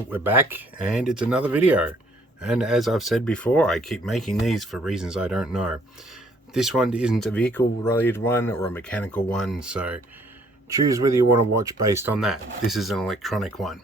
Well, we're back and it's another video, and as I've said before, I keep making these for reasons I don't know. This one isn't a vehicle related one or a mechanical one, so choose whether you want to watch based on that. This is an electronic one.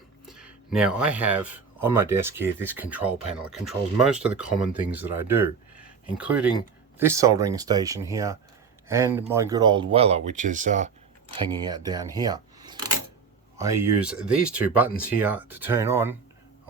Now I have on my desk here this control panel. It controls most of the common things that I do, including this soldering station here and my good old Weller, which is hanging out down here. I use these two buttons here to turn on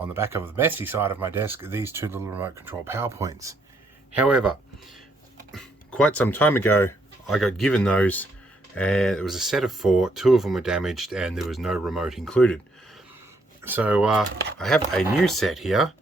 the back of the messy side of my desk, these two little remote control power points. However, quite some time ago, I got given those, and it was a set of 4, 2 of them were damaged, and there was no remote included. So I have a new set here,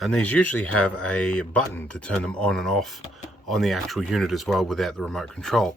and these usually have a button to turn them on and off on the actual unit as well without the remote control.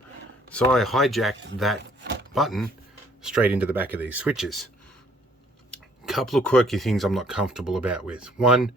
So I hijacked that button straight into the back of these switches. Couple of quirky things I'm not comfortable about with. One,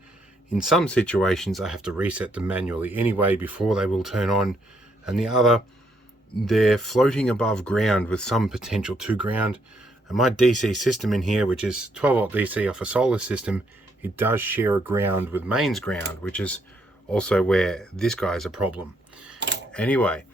in some situations I have to reset them manually anyway before they will turn on, and the other, they're floating above ground with some potential to ground, and my DC system in here, which is 12 volt DC off a solar system, it does share a ground with mains ground, which is also where this guy's a problem. Anyway,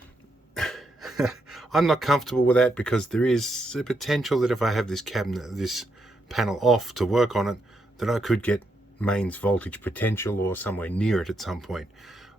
I'm not comfortable with that because there is a potential that if I have this panel off to work on it, that I could get mains voltage potential or somewhere near it at some point.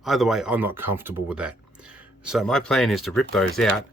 Either way, I'm not comfortable with that. So my plan is to rip those out,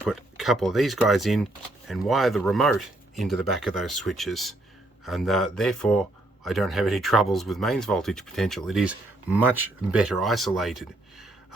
put a couple of these guys in, and wire the remote into the back of those switches. And therefore, I don't have any troubles with mains voltage potential. It is much better isolated.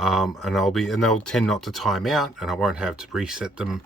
And they'll tend not to time out, and I won't have to reset them.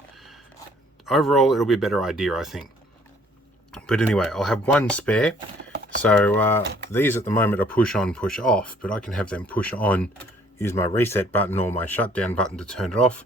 Overall, it'll be a better idea, I think. But anyway, I'll have one spare. So these at the moment are push on, push off, but I can have them push on, use my reset button or my shutdown button to turn it off,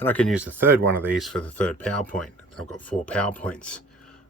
and I can use the third one of these for the third power point. I've got 4 power points.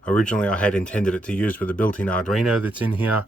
Originally I had intended it to use with a built-in Arduino that's in here,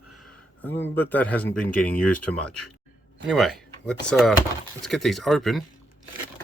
but that hasn't been getting used too much. Anyway, let's get these open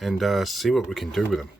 and see what we can do with them.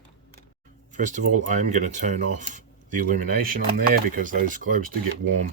First of all, I'm going to turn off the illumination on there because those globes do get warm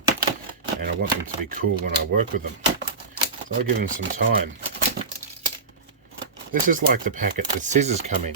and I want them to be cool when I work with them. So I'll give them some time. This is like the packet that scissors come in.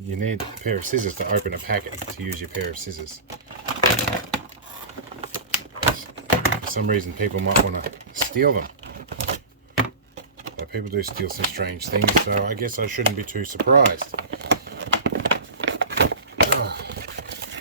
You need a pair of scissors to open a packet to use your pair of scissors. For some reason people might want to steal them. People do steal some strange things, so I guess I shouldn't be too surprised.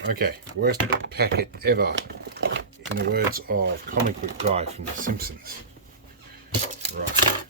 Okay, worst packet ever, in the words of comic book guy from The Simpsons. Right.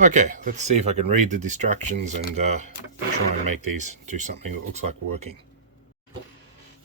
Okay, let's see if I can read the instructions and try and make these do something that looks like working.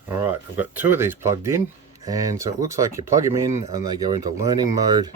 Alright, I've got 2 of these plugged in, and so it looks like you plug them in and they go into learning mode,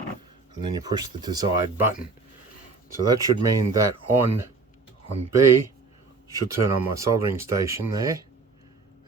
and then you push the desired button. So that should mean that on B should turn on my soldering station there,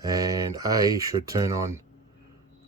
and A should turn on,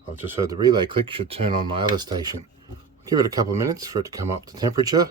I've just heard the relay click, should turn on my other station. I'll give it a couple of minutes for it to come up to temperature.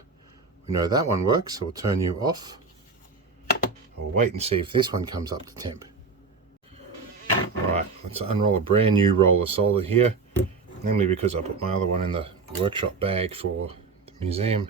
We know that one works, so we'll turn you off. We'll wait and see if this one comes up to temp. Alright, let's unroll a brand new roll of solder here, namely because I put my other one in the workshop bag for the museum.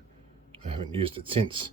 I haven't used it since.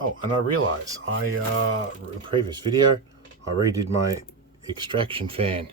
Oh, and I realise in a previous video I redid my extraction fan,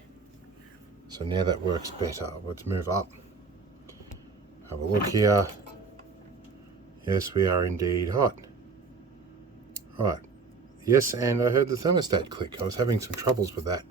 so now that works better. Let's move up, have a look here. Yes, we are indeed hot. Right, yes, and I heard the thermostat click. I was having some troubles with that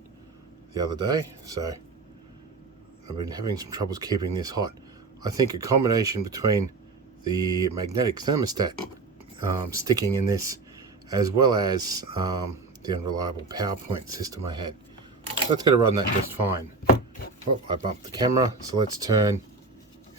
the other day, so I've been having some troubles keeping this hot. I think a combination between the magnetic thermostat sticking in this, as well as the unreliable power point system I had. That's going to run that just fine. Oh, I bumped the camera, so let's turn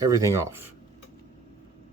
everything off.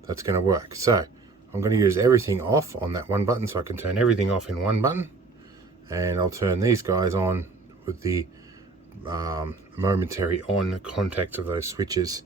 That's going to work. So I'm going to use everything off on that one button, so I can turn everything off in one button, and I'll turn these guys on with the momentary on contact of those switches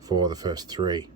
for the first 3.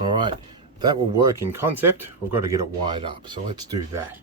Alright, that will work in concept. We've got to get it wired up, so let's do that.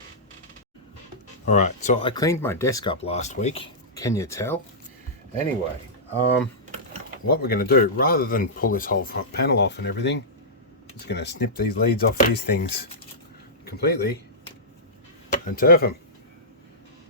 Alright, so I cleaned my desk up last week. Can you tell? Anyway, what we're going to do, rather than pull this whole front panel off and everything, just going to snip these leads off these things completely and turf them,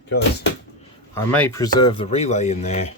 because I may preserve the relay in there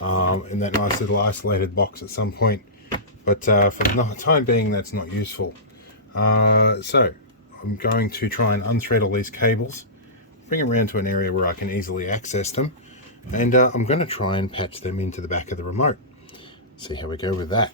in that nice little isolated box at some point, but for the time being that's not useful. So I'm going to try and unthread all these cables, bring them around to an area where I can easily access them, and I'm going to try and patch them into the back of the remote. See how we go with that.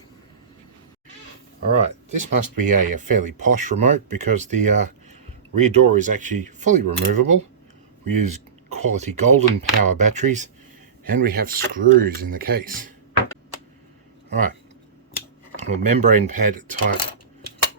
Alright, this must be a fairly posh remote, because the rear door is actually fully removable. We use quality golden power batteries, and we have screws in the case. Alright, well, membrane pad type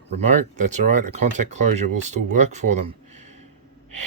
remote, that's alright, a contact closure will still work for them.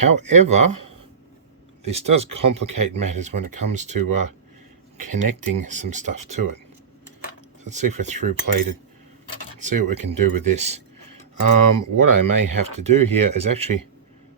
However, this does complicate matters when it comes to connecting some stuff to it. Let's see if we're through plated. Let's see what we can do with this. What I may have to do here is actually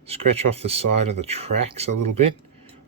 scratch off the side of the tracks a little bit.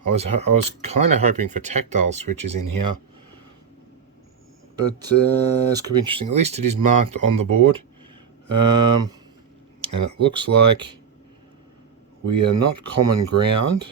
I was kind of hoping for tactile switches in here, but this could be interesting. At least it is marked on the board, and it looks like we are not common ground,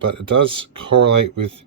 but it does correlate with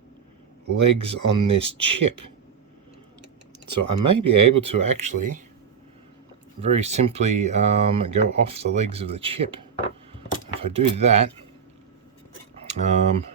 legs on this chip. So I may be able to actually very simply go off the legs of the chip. If I do that, can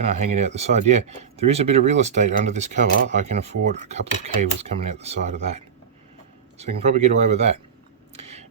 I hang it out the side? Yeah, there is a bit of real estate under this cover. I can afford a couple of cables coming out the side of that, so I can probably get away with that.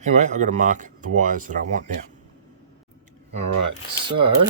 Anyway, I've got to mark the wires that I want now. Alright, so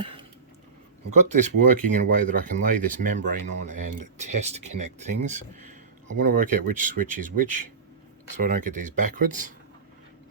I've got this working in a way that I can lay this membrane on and test connect things. I want to work out which switch is which, so I don't get these backwards.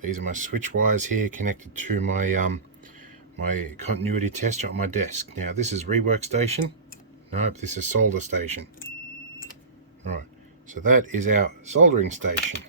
These are my switch wires here connected to my my continuity tester on my desk. Now this is rework station. Nope, this is solder station. Alright, so that is our soldering station.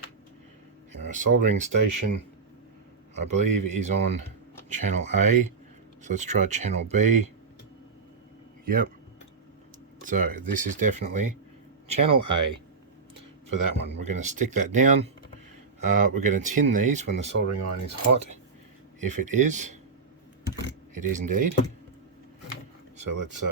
Our soldering station, I believe, is on channel A. So let's try channel B. Yep. So this is definitely channel A for that one. We're going to stick that down. We're going to tin these when the soldering iron is hot. If it is, it is indeed. So let's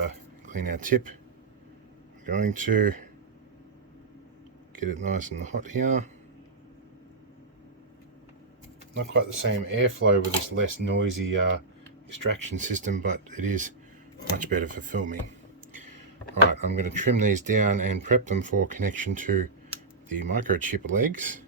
clean our tip. We're going to get it nice and hot here. Not quite the same airflow with this less noisy extraction system, but it is much better for filming. Alright, I'm going to trim these down and prep them for connection to the microchip legs.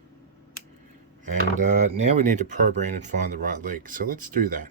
And now we need to probe around and find the right leg. So let's do that.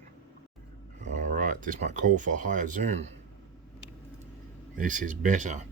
Alright, this might call for higher zoom. This is better.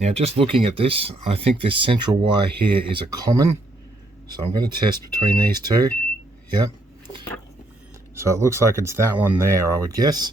Now just looking at this, I think this central wire here is a common. So I'm going to test between these two. Yep. So it looks like it's that one there, I would guess.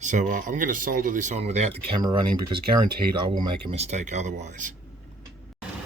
So I'm going to solder this on without the camera running, because guaranteed I will make a mistake otherwise.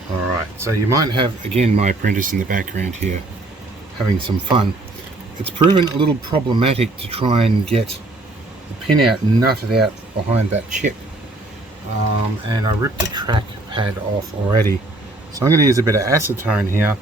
Alright, so you might have, again, my apprentice in the background here having some fun. It's proven a little problematic to try and get the pin out and nut it out behind that chip. And I ripped the track pad off already. So I'm going to use a bit of acetone here.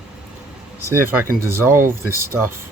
See if I can dissolve this stuff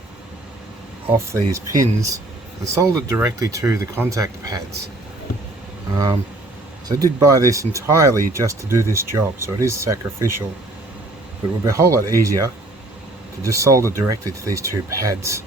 off these pins and solder it directly to the contact pads. So I did buy this entirely just to do this job, so it is sacrificial, but it will be a whole lot easier to just solder directly to these two pads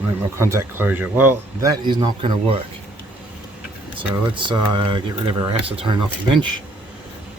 and make my contact closure. Well, that is not going to work. So let's get rid of our acetone off the bench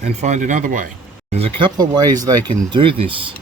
and find another way. There's a couple of ways they can do this.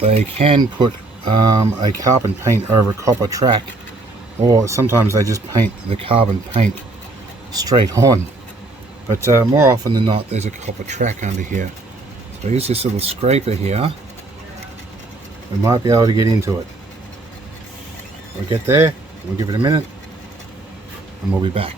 They can put a carbon paint over a copper track, or sometimes they just paint the carbon paint straight on, but more often than not there's a copper track under here. So use this little scraper here. We might be able to get into it. We'll get there, we'll give it a minute, and we'll be back.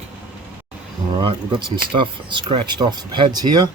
Alright, we've got some stuff scratched off the pads here.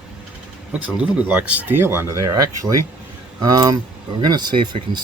Looks a little bit like steel under there actually. But we're going to see if we can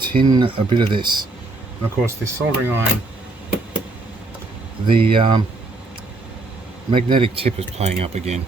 tin a bit of this. And of course this soldering iron, the Magnetic tip is playing up again.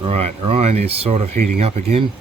Alright, our iron is sort of heating up again.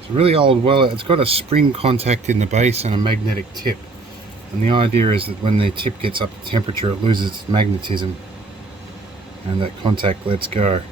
It's a really old well. It's got a spring contact in the base and a magnetic tip. And the idea is that when the tip gets up to temperature, it loses its magnetism. And that contact lets go.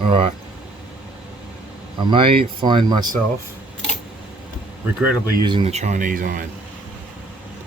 Alright. I may find myself regrettably using the Chinese iron.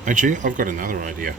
Actually, I've got another idea.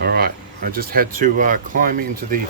Alright, I just had to climb into the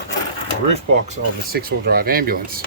roof box of the 6-wheel drive ambulance,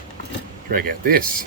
drag out this.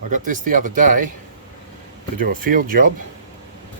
I got this the other day to do a field job,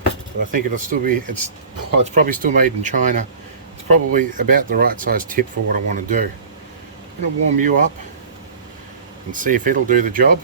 but I think it'll still be, it's probably still made in China. It's probably about the right size tip for what I want to do. I'm going to warm you up and see if it'll do the job,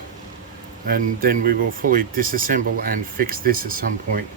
and then we will fully disassemble and fix this at some point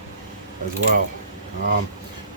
as well.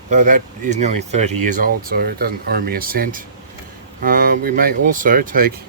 Though that is nearly 30 years old, so it doesn't owe me a cent. We may also take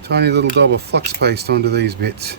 a tiny little dab of flux paste onto these bits,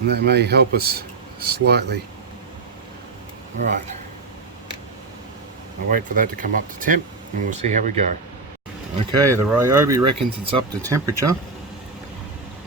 and that may help us slightly. Alright, I'll wait for that to come up to temp and we'll see how we go. Okay, the Ryobi reckons it's up to temperature.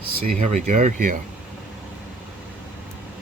See how we go here.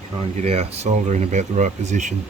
Try and get our solder in about the right position.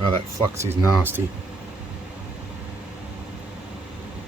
Oh, that flux is nasty.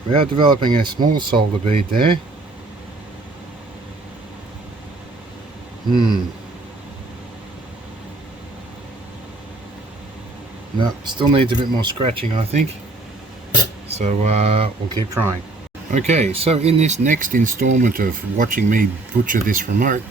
We are developing a small solder bead there. No, still needs a bit more scratching, I think. So we'll keep trying. Okay, so in this next installment of watching me butcher this remote,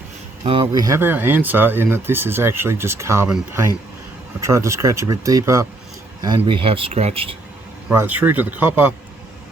we have our answer in that this is actually just carbon paint. I tried to scratch a bit deeper, and we have scratched right through to the copper,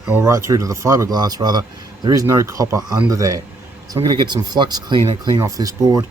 or right through to the fiberglass rather. There is no copper under there. So I'm going to get some flux cleaner, clean off this board.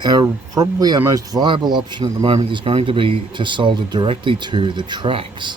Probably our most viable option at the moment is going to be to solder directly to the tracks,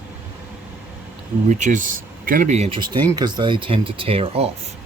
which is going to be interesting because they tend to tear off,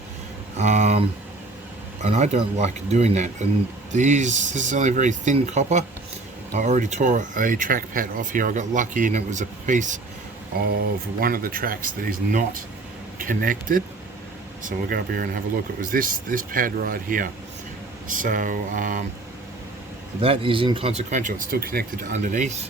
and I don't like doing that. And this is only very thin copper. I already tore a track pad off here. I got lucky and it was a piece of one of the tracks that is not connected. So we'll go up here and have a look. It was this pad right here. So that is inconsequential. It's still connected to underneath.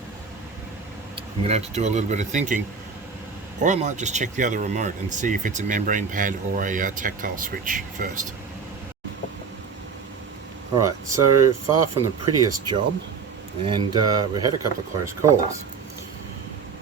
I'm going to have to do a little bit of thinking, or I might just check the other remote and see if it's a membrane pad or a tactile switch first. Alright, so far from the prettiest job, and we had a couple of close calls.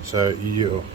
So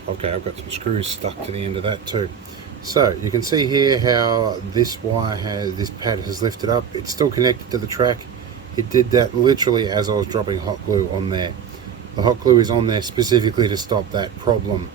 okay, I've got some screws stuck to the end of that too. So you can see here how this pad has lifted up. It's still connected to the track. It did that literally as I was dropping hot glue on there. The hot glue is on there specifically to stop that problem.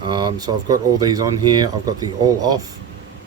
So I've got all these on here. I've got the all off,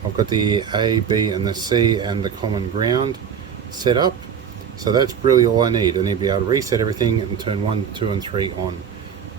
I've got the A, B and the C and the common ground set up. So that's really all I need. I need to be able to reset everything and turn 1, 2 and 3 on.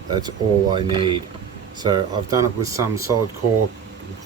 That's all I need. So I've done it with some solid core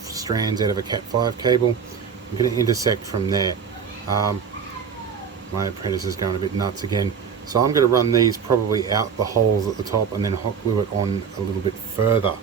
strands out of a Cat 5 cable. I'm going to intersect from there. My apprentice is going a bit nuts again. So I'm going to run these probably out the holes at the top and then hot glue it on a little bit further.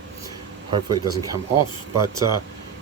Hopefully it doesn't come off, but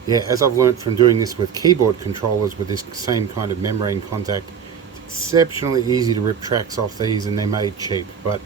yeah, as I've learned from doing this with keyboard controllers with this same kind of membrane contact, it's exceptionally easy to rip tracks off these, and they're made cheap. But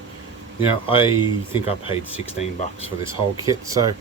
you know, I think I paid 16 bucks for this whole kit, so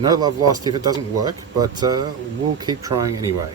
no love lost if it doesn't work, but we'll keep trying anyway.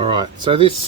Alright, so this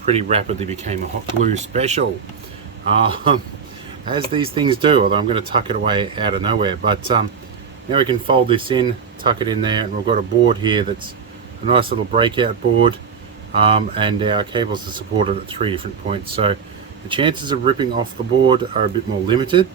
pretty rapidly became a hot glue special, as these things do, although I'm going to tuck it away out of nowhere. But now we can fold this in, tuck it in there, and we've got a board here that's a nice little breakout board, and our cables are supported at 3 different points, so the chances of ripping off the board are a bit more limited,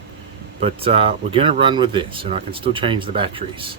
but we're going to run with this, and I can still change the batteries.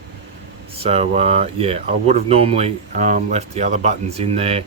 So yeah, I would have normally left the other buttons in there,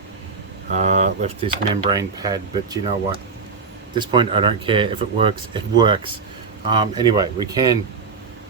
left this membrane pad, but you know what, at this point I don't care. If it works, it works. Anyway, we can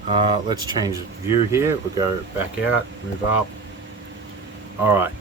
let's change the view here. We'll go back out, move up. Alright,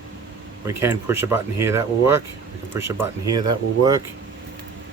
we can push a button here, that will work. We can push a button here, that will work.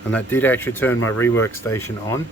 and that did actually turn my rework station on.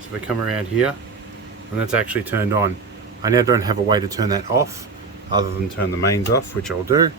So if I come around here, and that's actually turned on. I now don't have a way to turn that off other than turn the mains off, which I'll do.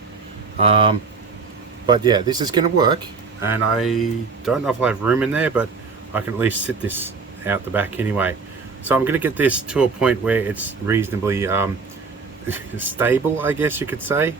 But yeah, this is going to work, and I don't know if I have room in there, but I can at least sit this out the back anyway. So I'm going to get this to a point where it's reasonably stable, I guess you could say.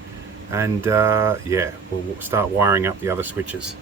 And yeah, we'll start wiring up the other switches.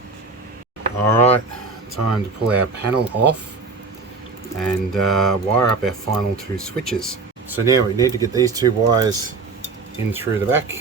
Alright, time to pull our panel off and wire up our final 2 switches. So now we need to get these 2 wires in through the back,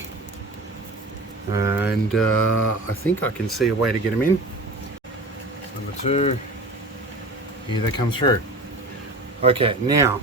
and I think I can see a way to get them in. Number 2, here they come through. Okay, now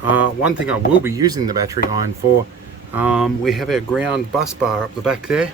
one thing I will be using the battery iron for, we have our ground bus bar up the back there.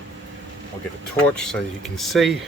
I'll get a torch so that you can see.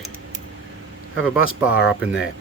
Have a bus bar up in there,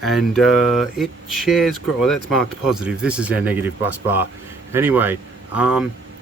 and it shares, well, that's marked positive, this is our negative bus bar. Anyway,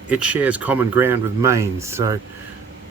it shares common ground with mains, so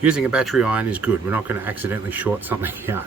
using a battery iron is good. We're not going to accidentally short something out.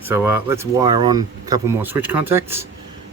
So let's wire on a couple more switch contacts,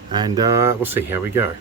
and we'll see how we go.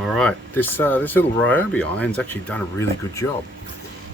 Alright, this little Ryobi iron's actually done a really good job.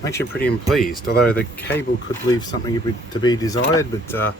I'm actually pretty pleased, although the cable could leave something to be desired, but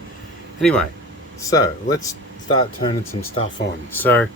anyway, so let's start turning some stuff on. So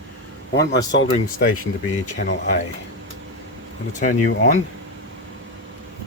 I want my soldering station to be channel A. I'm going to turn you on.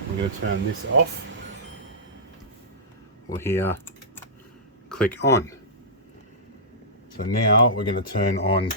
I'm going to turn this off. We'll hear click on. So now we're going to turn on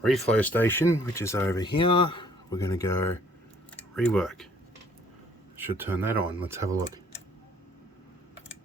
reflow station, which is over here. We're going to go rework. Should turn that on. Let's have a look.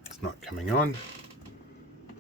It's not coming on.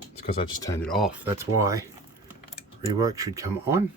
It's because I just turned it off. That's why. Rework should come on.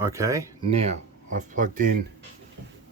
Okay, now I've plugged in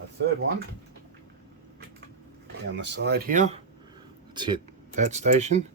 a 3rd one down the side here. Let's hit that station,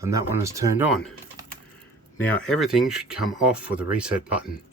and that one is turned on. Now everything should come off with a reset button.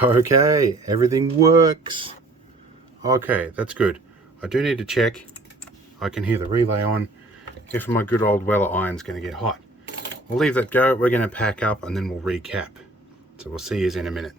Okay, everything works. Okay, that's good. I do need to check. I can hear the relay on if my good old Weller iron's going to get hot. We'll leave that go. We're going to pack up and then we'll recap. So we'll see you in a minute.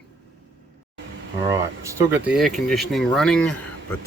Alright, I've still got the air conditioning running, but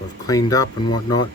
we've cleaned up and whatnot.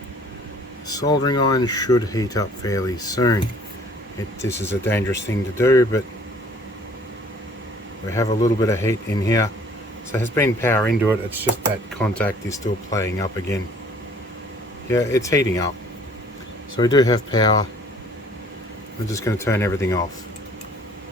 Soldering iron should heat up fairly soon. This is a dangerous thing to do, but we have a little bit of heat in here. So there's been power into it, it's just that contact is still playing up again. Yeah, it's heating up. So we do have power. I'm just going to turn everything off.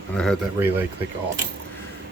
And I heard that relay click off.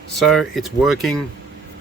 So it's working,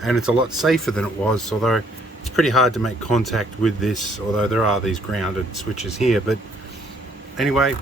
and it's a lot safer than it was, although it's pretty hard to make contact with this, although there are these grounded switches here. But anyway,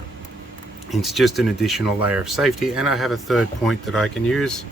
it's just an additional layer of safety, and I have a 3rd point that I can use.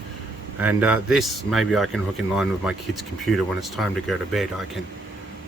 And this, maybe I can hook in line with my kid's computer. When it's time to go to bed, I can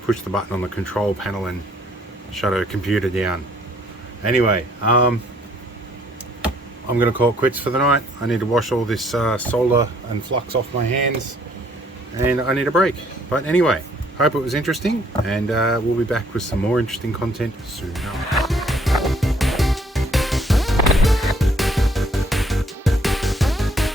push the button on the control panel and shut her computer down. Anyway, I'm going to call it quits for the night. I need to wash all this solder and flux off my hands, and I need a break. But anyway, hope it was interesting, and we'll be back with some more interesting content soon enough.